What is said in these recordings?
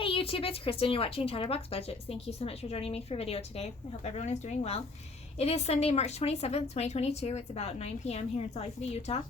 Hey YouTube, it's Kristin. You're watching Chatterbox Budgets. Thank you so much for joining me for video today. I hope everyone is doing well. It is Sunday, March 27th, 2022. It's about 9 p.m. here in Salt Lake City, Utah.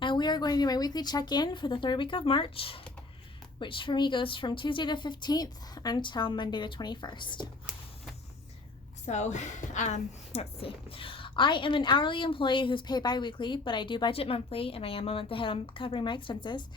And we are going to do my weekly check-in for the third week of March, which for me goes from Tuesday the 15th until Monday the 21st. So, let's see. I am an hourly employee who's paid bi-weekly, but I do budget monthly, and I am a month ahead on covering my expenses.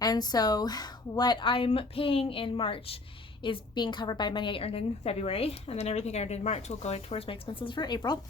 And so what I'm paying in March is being covered by money I earned in February, and then everything I earned in March will go towards my expenses for April.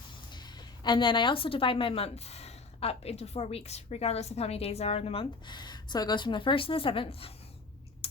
And then I also divide my month up into 4 weeks, regardless of how many days there are in the month. So it goes from the 1st to the 7th,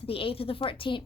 the 8th to the 14th,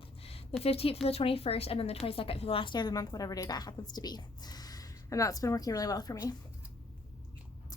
the 15th to the 21st, and then the 22nd to the last day of the month, whatever day that happens to be. And that's been working really well for me.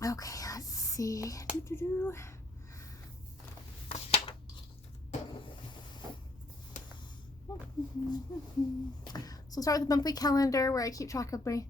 Okay, let's see. So I'll start with the monthly calendar where I keep track of my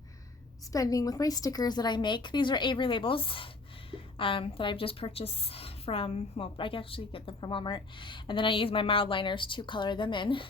spending with my stickers that I make. These are Avery labels that I've just purchased from, well, I actually get them from Walmart. And then I use my mild liners to color them in.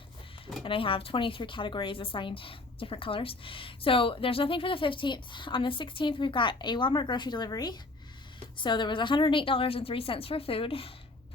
And I have 23 categories assigned different colors. So there's nothing for the 15th. On the 16th, we've got a Walmart grocery delivery. So there was $108.03 for food,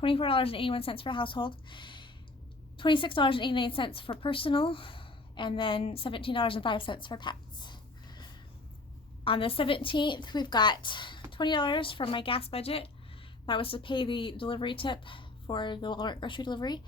$24.81 for household, $26.89 for personal, and then $17.05 for pets. On the 17th, we've got $20 from my gas budget. That was to pay the delivery tip for the Walmart grocery delivery.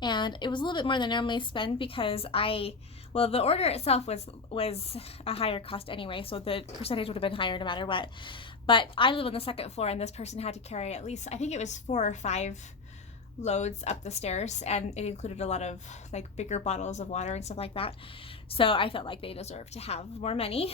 And it was a little bit more than I normally spend because the order itself was a higher cost anyway, so the percentage would have been higher no matter what. But I live on the second floor, and this person had to carry at least, I think it was 4 or 5 loads up the stairs, and it included a lot of like bigger bottles of water and stuff like that. So I felt like they deserved to have more money.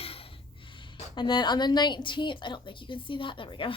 And then on the 19th, I don't think you can see that. There we go.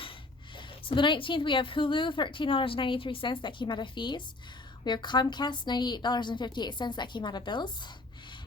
So the 19th, we have Hulu, $13.93 that came out of fees. We have Comcast, $98.58 that came out of bills.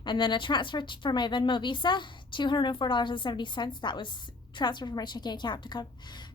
And then a transfer for my Venmo Visa, $204.70. That was transferred from my checking account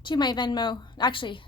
to my Venmo. Actually,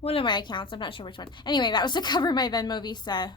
one of my accounts, I'm not sure which one. Anyway, that was to cover my Venmo Visa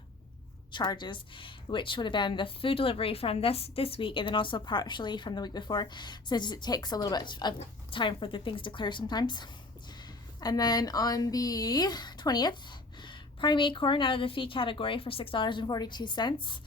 charges, which would have been the food delivery from this week, and then also partially from the week before, since it takes a little bit of time for the things to clear sometimes. And then on the 20th, Prime Acorn out of the fee category for $6.42.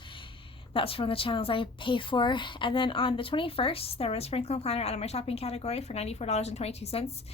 That's from the channels I pay for. And then on the 21st, there was Franklin Planner out of my shopping category for $94.22.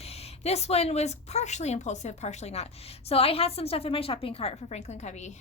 This one was partially impulsive, partially not. So I had some stuff in my shopping cart for Franklin Planner,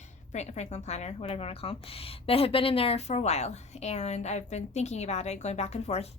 whatever you want to call them, that had been in there for a while. And I've been thinking about it, going back and forth.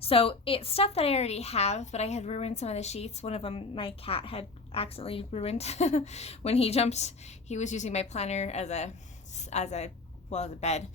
So it's stuff that I already have, but I had ruined some of the sheets. One of them, my cat had accidentally ruined when he jumped. He was using my planner as a bed.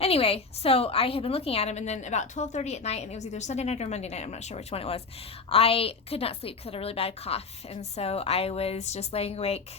Anyway, so I had been looking at him, and then about 12:30 at night, and it was either Sunday night or Monday night, I'm not sure which one it was, I could not sleep because I had a really bad cough, and so I was just laying awake,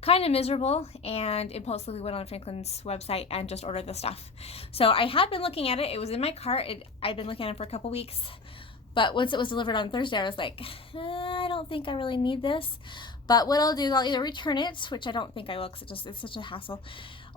kind of miserable, and impulsively went on Franklin's website and just ordered the stuff. So I had been looking at it. It was in my cart. I'd been looking at it for a couple weeks, but once it was delivered on Thursday, I was like, I don't think I really need this. But what I'll do is I'll either return it, which I don't think I will because it's such a hassle,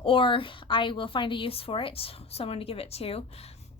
or I will find a use for it, someone to give it to,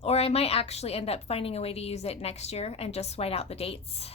or I might actually end up finding a way to use it next year and just white out the dates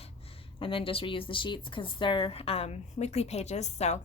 and then just reuse the sheets because they're weekly pages. So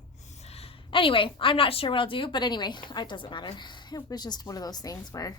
anyway, I'm not sure what I'll do, but anyway, it doesn't matter. It was just one of those things where,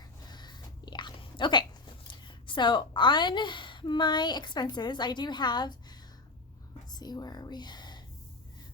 yeah. Okay, so on my expenses, I do have, let's see, where are we?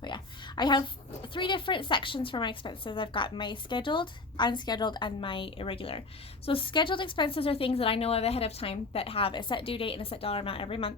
Oh yeah, I have 3 different sections for my expenses. I've got my scheduled, unscheduled, and my irregular. So scheduled expenses are things that I know of ahead of time that have a set due date and a set dollar amount every month.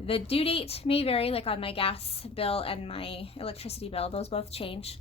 The due date may vary, like on my gas bill and my electricity bill. Those both change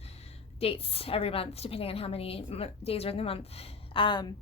dates every month depending on how many days are in the month. And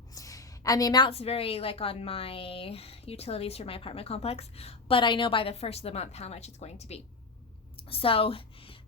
the amounts vary, like on my utilities for my apartment complex, but I know by the 1st of the month how much it's going to be. So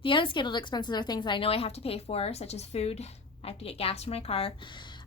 the unscheduled expenses are things that I know I have to pay for, such as food. I have to get gas for my car.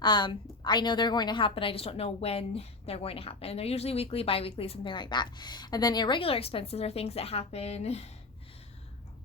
I know they're going to happen. I just don't know when they're going to happen. And they're usually weekly, bi-weekly, something like that. And then irregular expenses are things that happen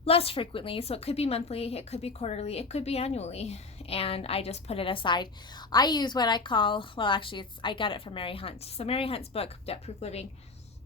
less frequently. So it could be monthly, it could be quarterly, it could be annually. And I just put it aside. I use what I call, well, actually, I got it from Mary Hunt. So Mary Hunt's book, Debt Proof Living,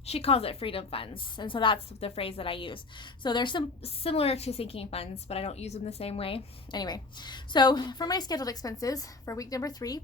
she calls it freedom funds. And so that's the phrase that I use. So they're similar to sinking funds, but I don't use them the same way. Anyway, so for my scheduled expenses for week number 3,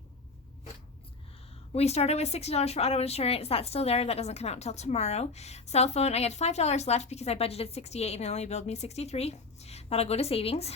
we started with $60 for auto insurance. That's still there. That doesn't come out until tomorrow. Cell phone, I had $5 left because I budgeted $68 and they only billed me $63. That'll go to savings.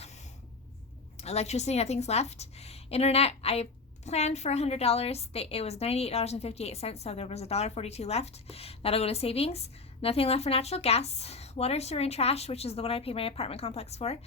Electricity, nothing's left. Internet, I planned for $100. It was $98.58, so there was $1.42 left. That'll go to savings. Nothing left for natural gas. Water, sewer, and trash, which is the one I pay my apartment complex for.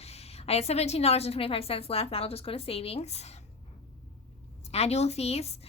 I had $17.25 left. That'll just go to savings. Annual fees,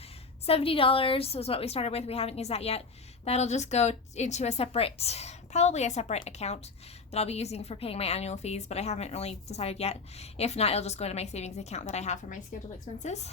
$70 is what we started with. We haven't used that yet. That'll just go into a separate, probably a separate account that I'll be using for paying my annual fees, but I haven't really decided yet. If not, it'll just go into my savings account that I have for my scheduled expenses.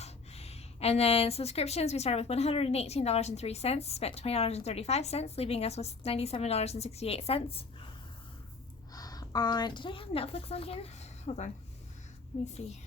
And then subscriptions, we started with $118.03, spent $20.35, leaving us with $97.68. Did I have Netflix on here? Hold on. Let me see.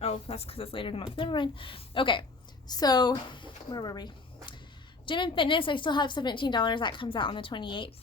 Oh, that's because it's later in the month. Never mind. Okay, so where were we? Gym and fitness, I still have $17. That comes out on the 28th.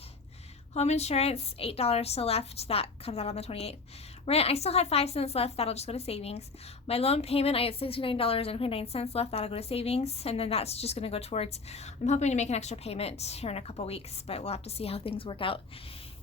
Home insurance, $8 still left. That comes out on the 28th. Rent, I still had 5 cents left. That'll just go to savings. My loan payment, I had $69.29 left. That'll go to savings. And then that's just going to go towards, I'm hoping to make an extra payment here in a couple weeks, but we'll have to see how things work out.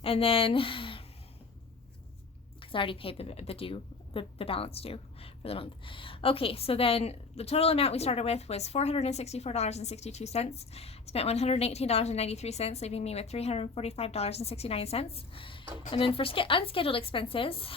And then, because I already paid the balance due for the month. Okay, so then the total amount we started with was $464.62. Spent $118.93, leaving me with $345.69. And then for unscheduled expenses,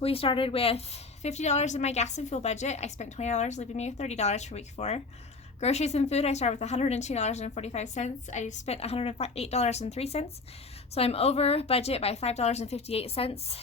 we started with $50 in my gas and fuel budget. I spent $20, leaving me with $30 for week 4. Groceries and food, I started with $102.45. I spent $108.03. So I'm over budget by $5.58.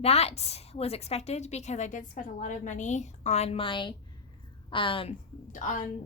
That was expected because I did spend a lot of money on my on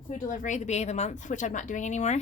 food delivery at the beginning of the month, which I'm not doing anymore.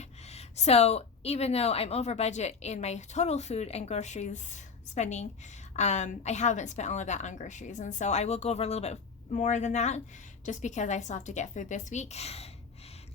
So even though I'm over budget in my total food and groceries spending, I haven't spent all of that on groceries. And so I will go over a little bit more than that just because I still have to get food this week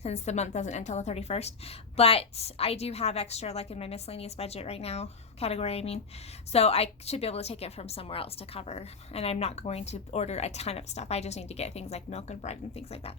since the month doesn't end until the 31st. But I do have extra, like in my miscellaneous budget right now, category, I mean. So I should be able to take it from somewhere else to cover. And I'm not going to order a ton of stuff. I just need to get things like milk and bread and things like that.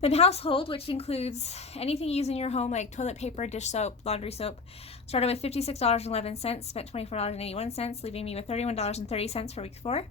Then household, which includes anything you use in your home, like toilet paper, dish soap, laundry soap, started with $56.11, spent $24.81, leaving me with $31.30 for week 4.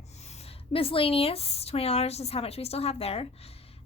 Miscellaneous, $20 is how much we still have there.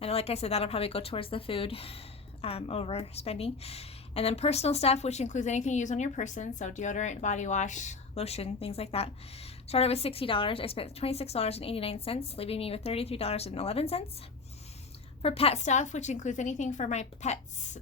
And like I said, that'll probably go towards the food overspending. And then personal stuff, which includes anything you use on your person, so deodorant, body wash, lotion, things like that. Started with $60. I spent $26.89, leaving me with $33.11. For pet stuff, which includes anything for my pets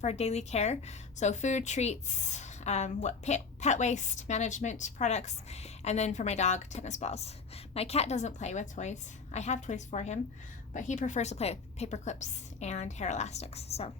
for daily care, so food, treats, pet waste management products, and then for my dog, tennis balls. My cat doesn't play with toys. I have toys for him, but he prefers to play with paper clips and hair elastics. So,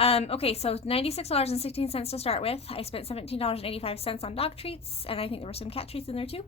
okay, so $96.16 to start with. I spent $17.85 on dog treats, and I think there were some cat treats in there too,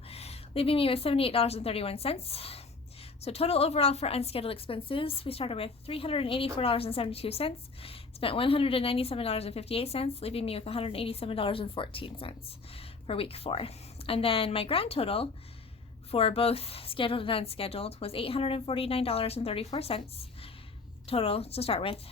leaving me with $78.31. So total overall for unscheduled expenses, we started with $384.72, spent $197.58, leaving me with $187.14 for week 4. And then my grand total for both scheduled and unscheduled was $849.34 total to start with.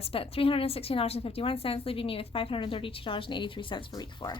Spent $316.51, leaving me with $532.83 for week 4.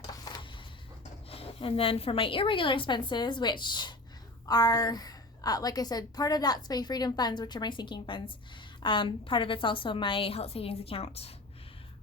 And then for my irregular expenses, which are like I said, part of that's my freedom funds, which are my sinking funds. Part of it's also my health savings account,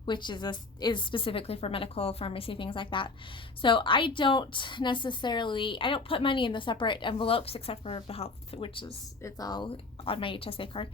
which is specifically for medical, pharmacy, things like that. So I don't put money in the separate envelopes except for the health, it's all on my HSA card.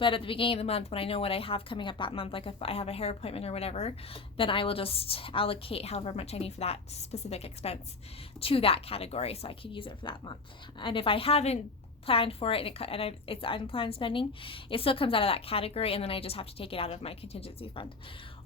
But at the beginning of the month, when I know what I have coming up that month, like if I have a hair appointment or whatever, then I will just allocate however much I need for that specific expense to that category so I can use it for that month. And if I haven't planned for it and it's unplanned spending, it still comes out of that category, and then I just have to take it out of my contingency fund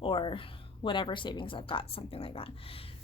or whatever savings I've got, something like that.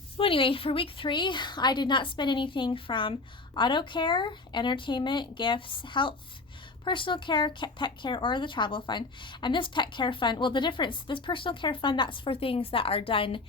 So anyway, for week 3, I did not spend anything from auto care, entertainment, gifts, health, personal care, pet care, or the travel fund. And this pet care fund, well, the difference, this personal care fund, that's for things that are done,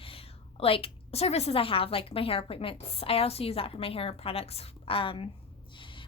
like services I have, like my hair appointments. I also use that for my hair products,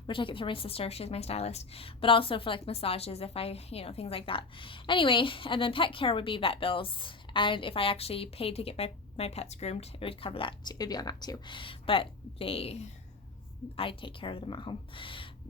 which I get through my sister. She's my stylist. But also for like massages, if I, things like that. Anyway, and then pet care would be vet bills. And if I actually paid to get my pets groomed, it would cover that too. It would be on that too. But I take care of them at home.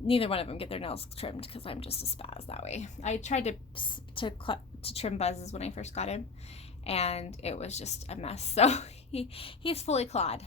Neither one of them get their nails trimmed because I'm just a spaz that way. I tried to trim Buzz's when I first got him, and it was just a mess. So he's fully clawed,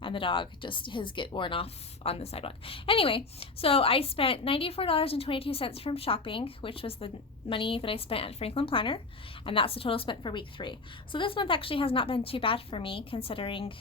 and the dog his get worn off on the sidewalk. Anyway, so I spent $94.22 from shopping, which was the money that I spent at Franklin Planner, and that's the total spent for week 3. So this month actually has not been too bad for me considering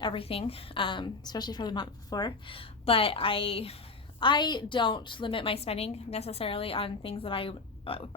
everything, especially for the month before. But I don't limit my spending necessarily on things that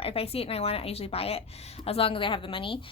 if I see it and I want it, I usually buy it as long as I have the money.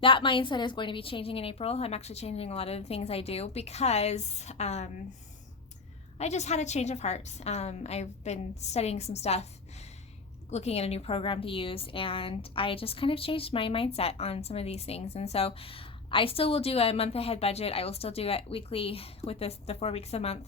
That mindset is going to be changing in April. I'm actually changing a lot of the things I do because I just had a change of heart. I've been studying some stuff, looking at a new program to use, and I just kind of changed my mindset on some of these things. And so I still will do a month ahead budget. I will still do it weekly with the 4 weeks a month.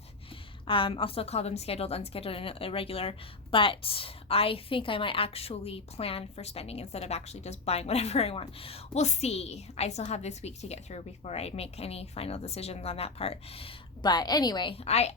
I'll still call them scheduled, unscheduled, and irregular, but I think I might actually plan for spending instead of actually just buying whatever I want. We'll see. I still have this week to get through before I make any final decisions on that part. But anyway, I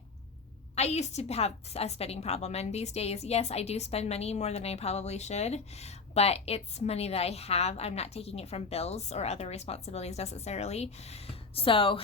used to have a spending problem, and these days, yes, I do spend money more than I probably should, but it's money that I have. I'm not taking it from bills or other responsibilities necessarily. So,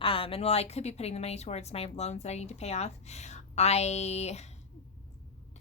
and while I could be putting the money towards my loans that I need to pay off, I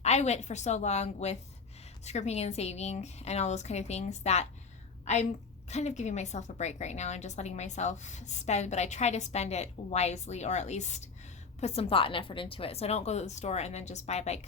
went for so long with scrimping and saving and all those kind of things that I'm kind of giving myself a break right now and just letting myself spend, but I try to spend it wisely, or at least put some thought and effort into it. So I don't go to the store and then just buy like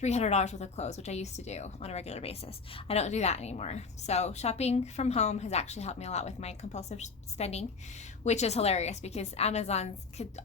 $300 worth of clothes, which I used to do on a regular basis. I don't do that anymore. So shopping from home has actually helped me a lot with my compulsive spending, which is hilarious because Amazon could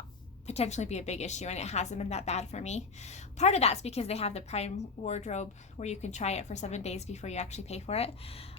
potentially be a big issue, and it hasn't been that bad for me. Part of that's because they have the Prime wardrobe where you can try it for 7 days before you actually pay for it.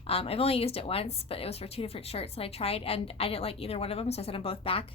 I've only used it once, but it was for 2 different shirts that I tried, and I didn't like either one of them, so I sent them both back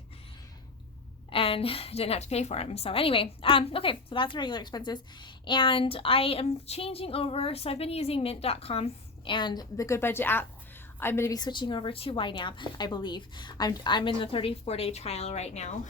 and didn't have to pay for them. So anyway, okay, so that's regular expenses. And I am changing over, so I've been using mint.com and the Good Budget app. I'm going to be switching over to YNAB, I believe. I'm in the 34-day trial right now.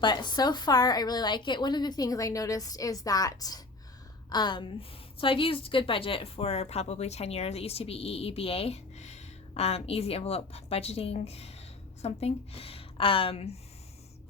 But so far, I really like it. One of the things I noticed is that, so I've used Good Budget for probably 10 years. It used to be EEBA, Easy Envelope Budgeting something.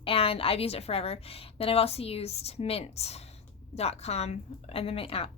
And I've used it forever. Then I've also used mint.com and the Mint app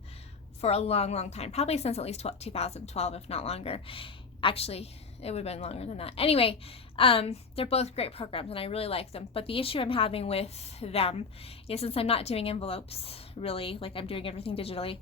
for a long, long time, probably since at least 2012, if not longer. Actually, it would have been longer than that. Anyway, they're both great programs and I really like them. But the issue I'm having with them is since I'm not doing envelopes, really, like I'm doing everything digitally,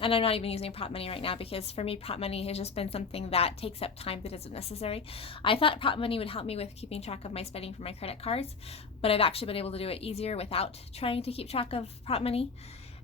and I'm not even using prop money right now because for me, prop money has just been something that takes up time that isn't necessary. I thought prop money would help me with keeping track of my spending for my credit cards, but I've actually been able to do it easier without trying to keep track of prop money.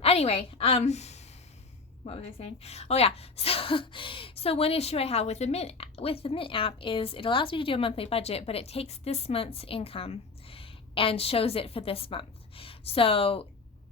Anyway, what was I saying? Oh yeah, so one issue I have with the Mint app is it allows me to do a monthly budget, but it takes this month's income and shows it for this month. So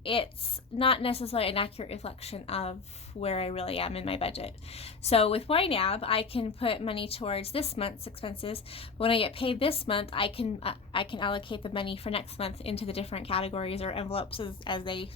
it's not necessarily an accurate reflection of where I really am in my budget. So with YNAB, I can put money towards this month's expenses. When I get paid this month, I can allocate the money for next month into the different categories or envelopes as they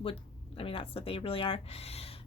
would. I mean, that's what they really are.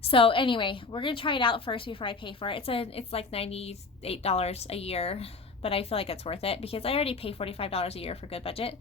So anyway, we're gonna try it out first before I pay for it. It's like $98 a year, but I feel like it's worth it because I already pay $45 a year for Good Budget.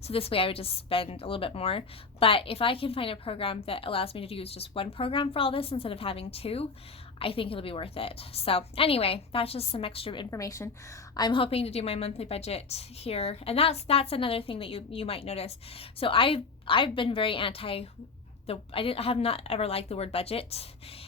So this way I would just spend a little bit more. But if I can find a program that allows me to use just one program for all this instead of having 2, I think it'll be worth it. So anyway, that's just some extra information. I'm hoping to do my monthly budget here. And that's another thing that you might notice. So I've been very anti I have not ever liked the word budget.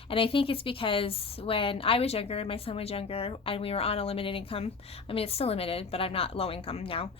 And I think it's because when I was younger and my son was younger and we were on a limited income, I mean, it's still limited, but I'm not low income now,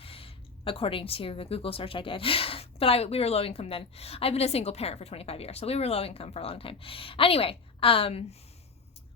according to the Google search I did. But we were low income then. I've been a single parent for 25 years, so we were low income for a long time. Anyway, what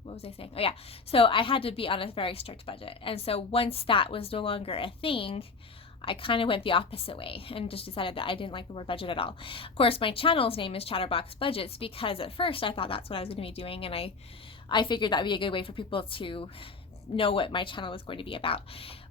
was I saying? Oh yeah, so I had to be on a very strict budget. And so once that was no longer a thing, I kind of went the opposite way and just decided that I didn't like the word budget at all. Of course, my channel's name is Chatterbox Budgets because at first I thought that's what I was going to be doing, and I figured that would be a good way for people to know what my channel was going to be about.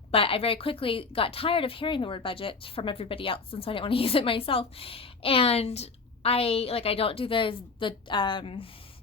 But I very quickly got tired of hearing the word budget from everybody else, and so I didn't want to use it myself. And I don't do the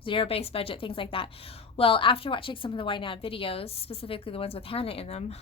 zero-based budget, things like that. Well, after watching some of the YNAB videos, specifically the ones with Hannah in them,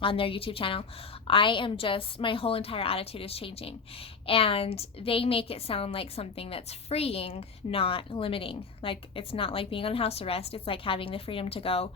on their YouTube channel, my whole entire attitude is changing. And they make it sound like something that's freeing, not limiting. Like, it's not like being on house arrest. It's like having the freedom to go.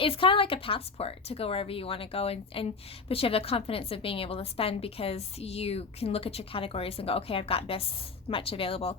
It's kind of like a passport to go wherever you want to go, but you have the confidence of being able to spend because you can look at your categories and go, okay, I've got this much available.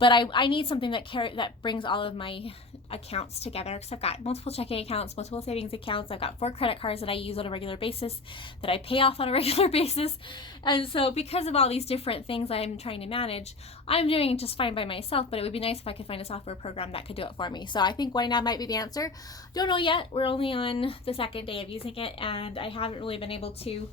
But I need something that brings all of my accounts together, because I've got multiple checking accounts, multiple savings accounts. I've got 4 credit cards that I use on a regular basis, that I pay off on a regular basis. And so because of all these different things I'm trying to manage, I'm doing just fine by myself, but it would be nice if I could find a software program that could do it for me. So I think YNAB might be the answer. Don't know yet. We're only on the 2nd day of using it, and I haven't really been able to.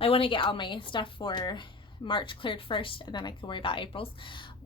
I want to get all my stuff for March cleared first, and then I can worry about April's.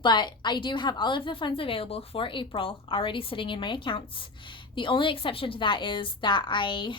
But I do have all of the funds available for April already sitting in my accounts. The only exception to that is that I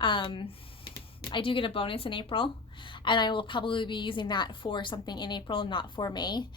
do get a bonus in April, and I will probably be using that for something in April, not for May.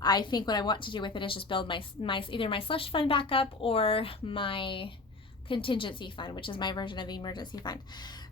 I think what I want to do with it is just build either my slush fund back up or my contingency fund, which is my version of the emergency fund.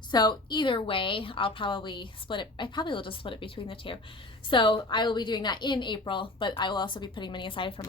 So either way, I'll probably split it. I probably will just split it between the two. So I will be doing that in April, but I will also be putting money aside for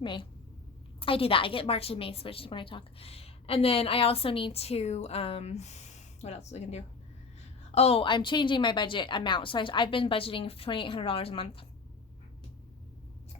May. I do that. I get March and May switched when I talk. And then I also need to, what else was I going to do? Oh, I'm changing my budget amount. So I've been budgeting $2,800 a month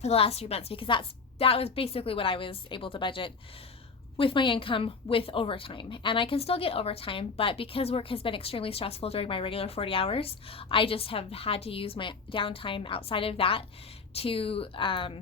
for the last 3 months, because that was basically what I was able to budget with my income with overtime. And I can still get overtime, but because work has been extremely stressful during my regular 40 hours, I just have had to use my downtime outside of that to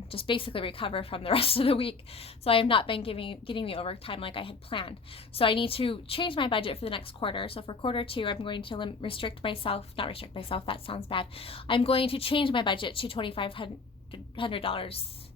just basically recover from the rest of the week. So I have not been getting the overtime like I had planned. So I need to change my budget for the next quarter. So for quarter 2, I'm going to not restrict myself, that sounds bad. I'm going to change my budget to $2,500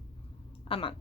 a month,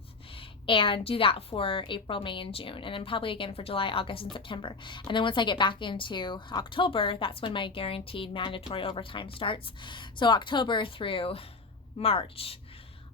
and do that for April, May, and June, and then probably again for July, August, and September. And then once I get back into October, that's when my guaranteed mandatory overtime starts. So October through March,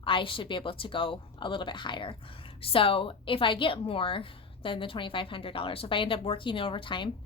I should be able to go a little bit higher. So if I get more than the $2,500, if I end up working the overtime,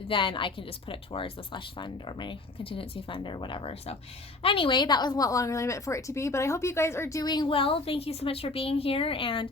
then I can just put it towards the slush fund or my contingency fund or whatever. So anyway, that was a lot longer than I meant for it to be, but I hope you guys are doing well. Thank you so much for being here. And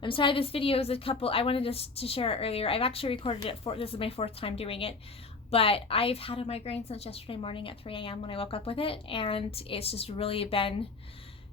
I'm sorry this video is I wanted to share it earlier. I've actually recorded it this is my 4th time doing it, but I've had a migraine since yesterday morning at 3 a.m. when I woke up with it, and it's just really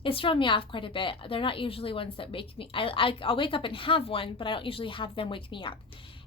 it's thrown me off quite a bit. They're not usually ones that make me, I'll wake up and have one, but I don't usually have them wake me up.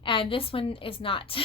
And this one is not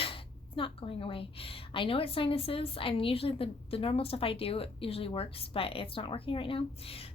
going away. I know it's sinuses, and usually the normal stuff I do usually works, but it's not working right now.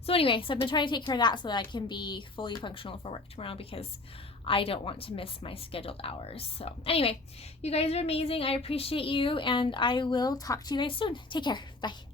So anyway, so I've been trying to take care of that so that I can be fully functional for work tomorrow, because I don't want to miss my scheduled hours. So anyway, you guys are amazing. I appreciate you, and I will talk to you guys soon. Take care. Bye.